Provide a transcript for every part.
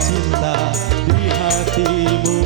cinta di hatimu.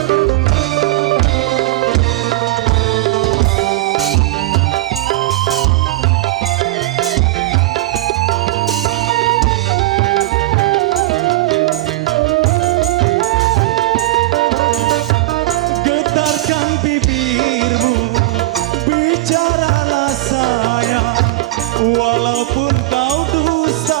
Walaupun kau dusta,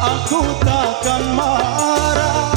aku takkan marah.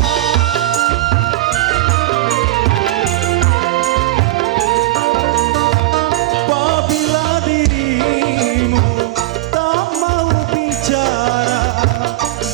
Apabila dirimu tak mau bicara,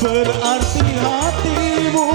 berarti hatimu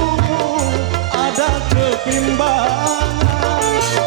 ada kebimbangan.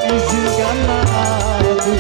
Izinkanlah aku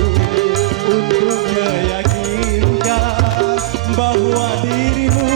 untuk meyakinkan bahwa dirimu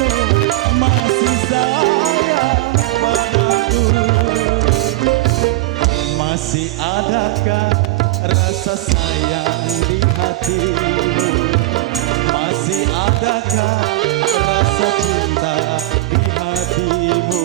masih sayang padaku. Masih adakah rasa sayang di hatimu? Masih adakah rasa cinta di hatimu?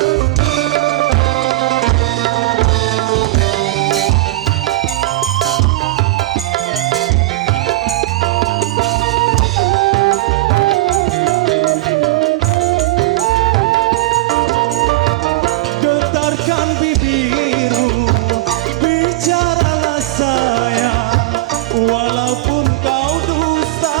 Walaupun kau dusta,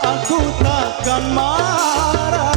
aku takkan marah.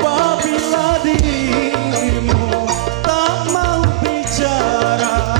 Apabila dirimu tak mau bicara,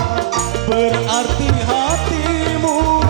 berarti hatimu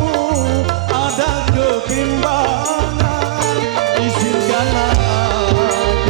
ada kebimbangan. Izinkanlah aku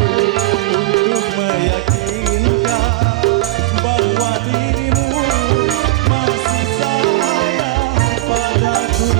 untuk meyakinkan bahwa dirimu masih sayang padaku.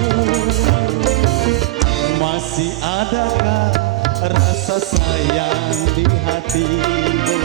Masih adakah rasa sayang di hatimu?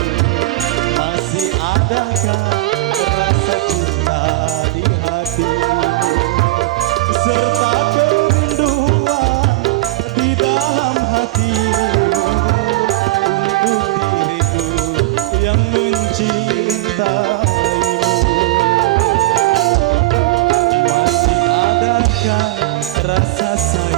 Masih adakah rasa cinta